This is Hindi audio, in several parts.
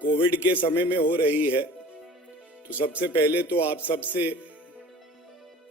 कोविड के समय में हो रही है, तो सबसे पहले तो आप सबसे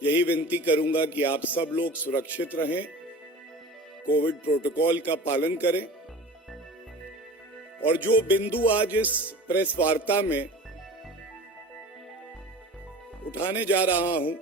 यही विनती करूंगा कि आप सब लोग सुरक्षित रहें, कोविड प्रोटोकॉल का पालन करें। और जो बिंदु आज इस प्रेस वार्ता में उठाने जा रहा हूं,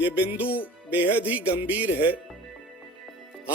ये बिंदु बेहद ही गंभीर है।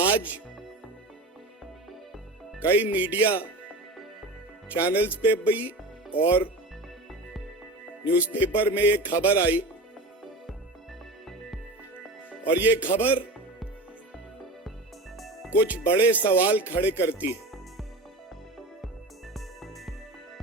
आज कई मीडिया चैनल्स पे भी और न्यूज़पेपर में एक खबर आई और ये खबर कुछ बड़े सवाल खड़े करती है।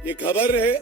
ये खबर है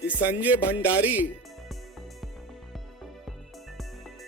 कि संजय भंडारी,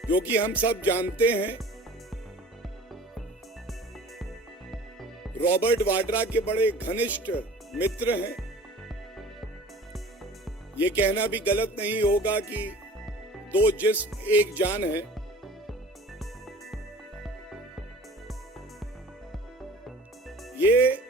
जो कि हम सब जानते हैं रॉबर्ट वाड्रा के बड़े घनिष्ठ मित्र हैं। ये कहना भी गलत नहीं होगा कि दो जिस्म एक जान है। ये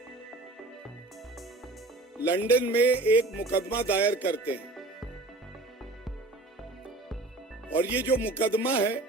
लंदन में एक मुकदमा दायर करते हैं और ये जो मुकदमा है,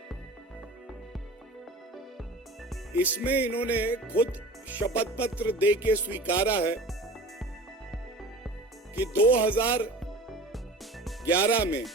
इसमें इन्होंने खुद शपथ पत्र दे के स्वीकारा है कि 2011 में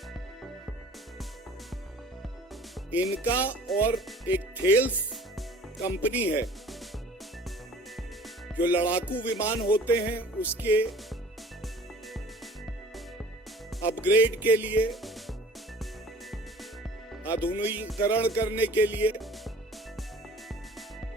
इनका और एक थेल्स कंपनी है जो लड़ाकू विमान होते हैं उसके अपग्रेड के लिए, आधुनिकीकरण करने के लिए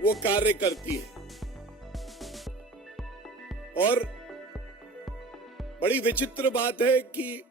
वो कार्य करती है। और बड़ी विचित्र बात है कि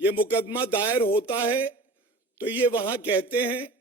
ये मुकदमा दायर होता है तो ये वहां कहते हैं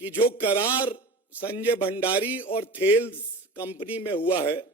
कि जो करार संजय भंडारी और थेल्स कंपनी में हुआ है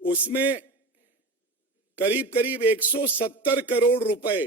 उसमें करीब करीब 170 करोड़ रुपए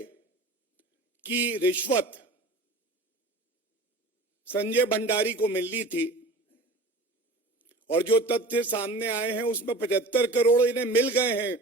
की रिश्वत संजय भंडारी को मिलनी थी और जो तथ्य सामने आए हैं उसमें 75 करोड़ इन्हें मिल गए हैं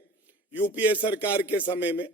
यूपीए सरकार के समय में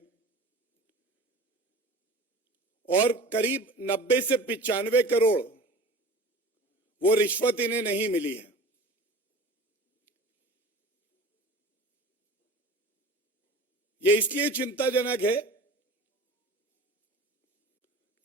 और करीब 90 से 95 करोड़ वो रिश्वत इन्हें नहीं मिली है। ये इसलिए चिंताजनक है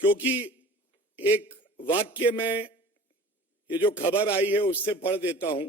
क्योंकि एक वाक्य में ये जो खबर आई है उससे पढ़ देता हूं,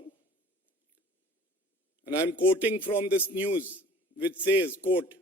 and I'm quoting from this news which says, quote,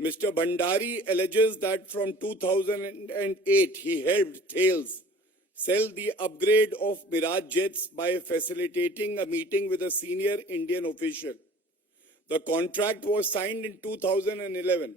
Mr. Bhandari alleges that from 2008 he helped Thales sell the upgrade of Mirage jets by facilitating a meeting with a senior Indian official. The contract was signed in 2011.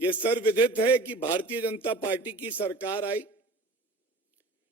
ये सर्वविदित है कि भारतीय जनता पार्टी की सरकार आई,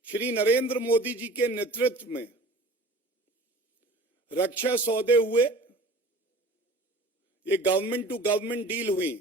श्री नरेंद्र मोदी जी के नेतृत्व में रक्षा सौदे हुए, ये गवर्नमेंट टू गवर्नमेंट डील हुई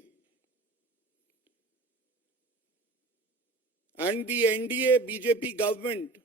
and the NDA BJP government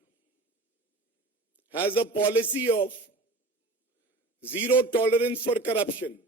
has a policy of zero tolerance for corruption.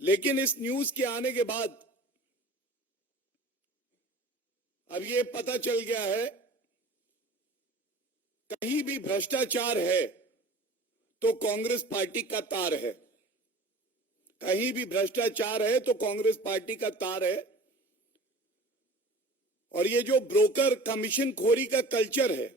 लेकिन इस न्यूज के आने के बाद अब ये पता चल गया है कहीं भी भ्रष्टाचार है तो कांग्रेस पार्टी का तार है, कहीं भी भ्रष्टाचार है तो कांग्रेस पार्टी का तार है। और ये जो ब्रोकर कमीशन खोरी का कल्चर है,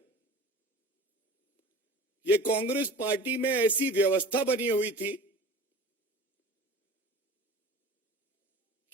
ये कांग्रेस पार्टी में ऐसी व्यवस्था बनी हुई थी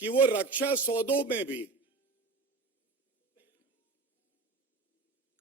कि वो रक्षा सौदों में भी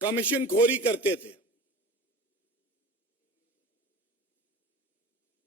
कमीशन खोरी करते थे।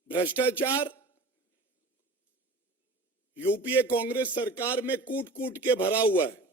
भ्रष्टाचार यूपीए कांग्रेस सरकार में कूट कूट के भरा हुआ है।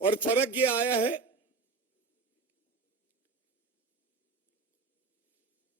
और फर्क ये आया है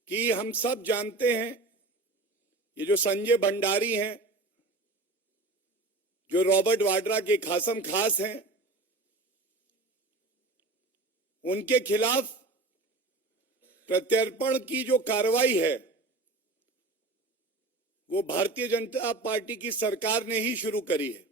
कि हम सब जानते हैं ये जो संजय भंडारी हैं, जो रॉबर्ट वाड्रा के खासम खास हैं, उनके खिलाफ प्रत्यर्पण की जो कार्रवाई है वो भारतीय जनता पार्टी की सरकार ने ही शुरू करी है।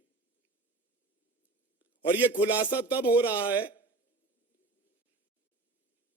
और ये खुलासा तब हो रहा है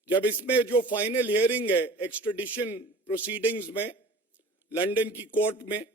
जब इसमें जो फाइनल हियरिंग है एक्स्ट्रेडिशन प्रोसीडिंग्स में लंदन की कोर्ट में,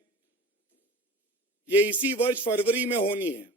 ये इसी वर्ष फरवरी में होनी है।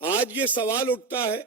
आज ये सवाल उठता है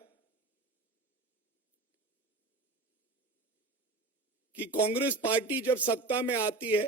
कि कांग्रेस पार्टी जब सत्ता में आती है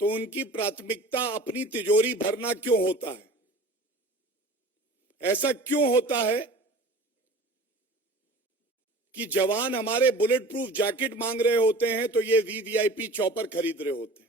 तो उनकी प्राथमिकता अपनी तिजोरी भरना क्यों होता है? ऐसा क्यों होता है कि जवान हमारे बुलेट प्रूफ जैकेट मांग रहे होते हैं तो ये वीवीआईपी चॉपर खरीद रहे होते हैं?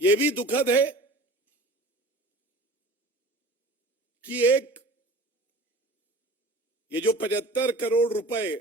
ये भी दुखद है कि ये जो 75 करोड़ रुपए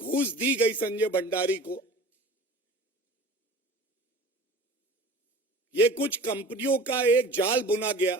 घूस दी गई संजय भंडारी को, ये कुछ कंपनियों का एक जाल बुना गया,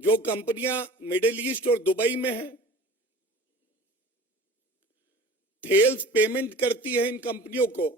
जो कंपनियां मिडिल ईस्ट और दुबई में हैं। थेल्स पेमेंट करती है इन कंपनियों को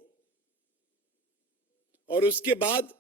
और उसके बाद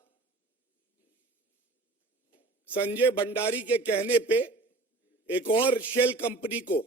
संजय भंडारी के कहने पे एक और शेल कंपनी को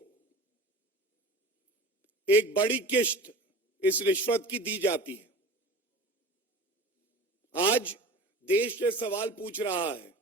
एक बड़ी किस्त इस रिश्वत की दी जाती है। आज देश ये सवाल पूछ रहा है,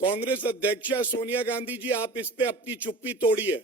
कांग्रेस अध्यक्षा सोनिया गांधी जी, आप इस पे अपनी चुप्पी तोड़िए।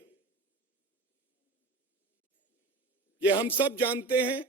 ये हम सब जानते हैं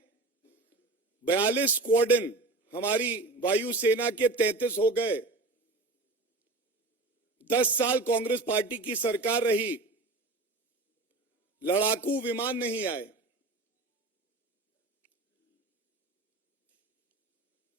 42 स्क्वाड्रन हमारी वायुसेना के 33 हो गए। 10 साल कांग्रेस पार्टी की सरकार रही, लड़ाकू विमान नहीं आए।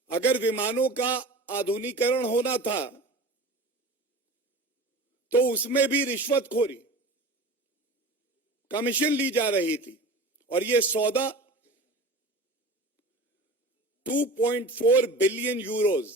अगर विमानों का आधुनिकीकरण होना था तो उसमें भी रिश्वतखोरी, कमीशन ली जा रही थी। और ये सौदा 2.4 बिलियन यूरोज,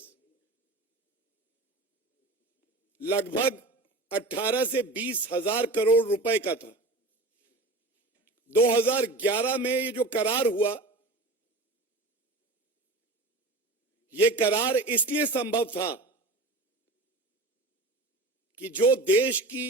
लगभग 18 से 20 हजार करोड़ रुपए का था। 2011 में ये जो करार हुआ, ये करार इसलिए संभव था कि जो देश की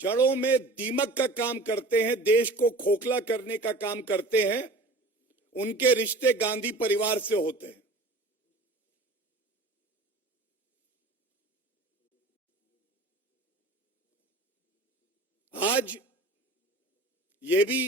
जड़ों में दीमक का काम करते हैं, देश को खोखला करने का काम करते हैं, उनके रिश्ते गांधी परिवार से होते हैं। आज ये भी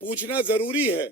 पूछना जरूरी है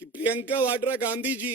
कि प्रियंका वाड्रा गांधी जी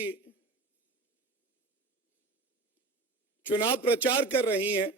चुनाव प्रचार कर रही हैं,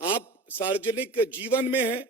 आप सार्वजनिक जीवन में हैं,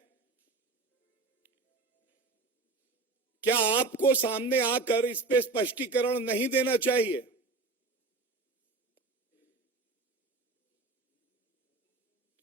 क्या आपको सामने आकर इस पे स्पष्टीकरण नहीं देना चाहिए?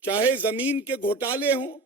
चाहे जमीन के घोटाले हों,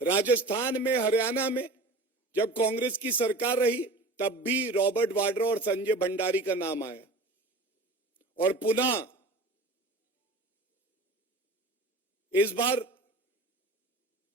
राजस्थान में, हरियाणा में जब कांग्रेस की सरकार रही तब भी रॉबर्ट वाड्रा और संजय भंडारी का नाम आया। और पुनः इस बार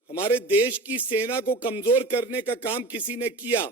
हमारे देश की सेना को कमजोर करने का काम किसी ने किया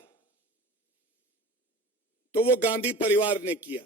तो वो गांधी परिवार ने किया।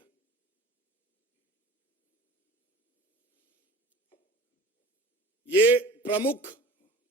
ये प्रमुख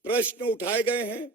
प्रश्न उठाए गए हैं,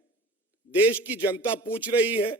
देश की जनता पूछ रही है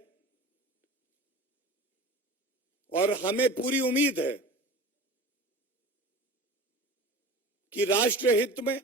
और हमें पूरी उम्मीद है कि राष्ट्रहित में,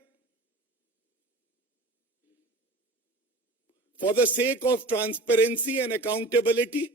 for the sake of transparency and accountability,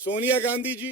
Sonia Gandhi ji,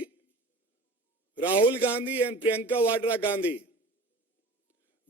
Rahul Gandhi and Priyanka Vadra Gandhi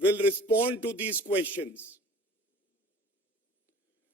will respond to these questions.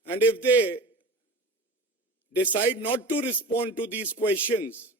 And if they decide not to respond to these questions,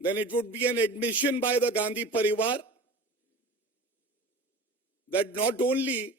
then it would be an admission by the Gandhi Parivar that not only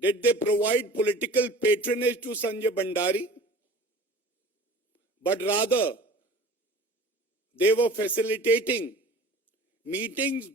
did they provide political patronage to Sanjay Bhandari, but rather they were facilitating meetings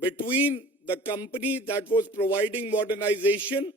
between the company that was providing modernization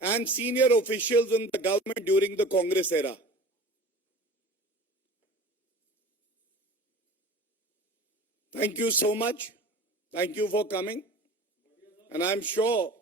and senior officials in the government during the Congress era. Thank you so much. Thank you for coming. And I'm sure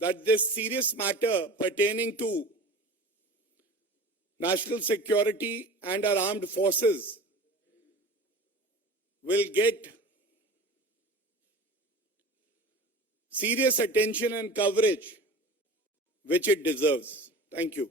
that this serious matter pertaining to national security and our armed forces will get serious attention and coverage which it deserves. Thank you.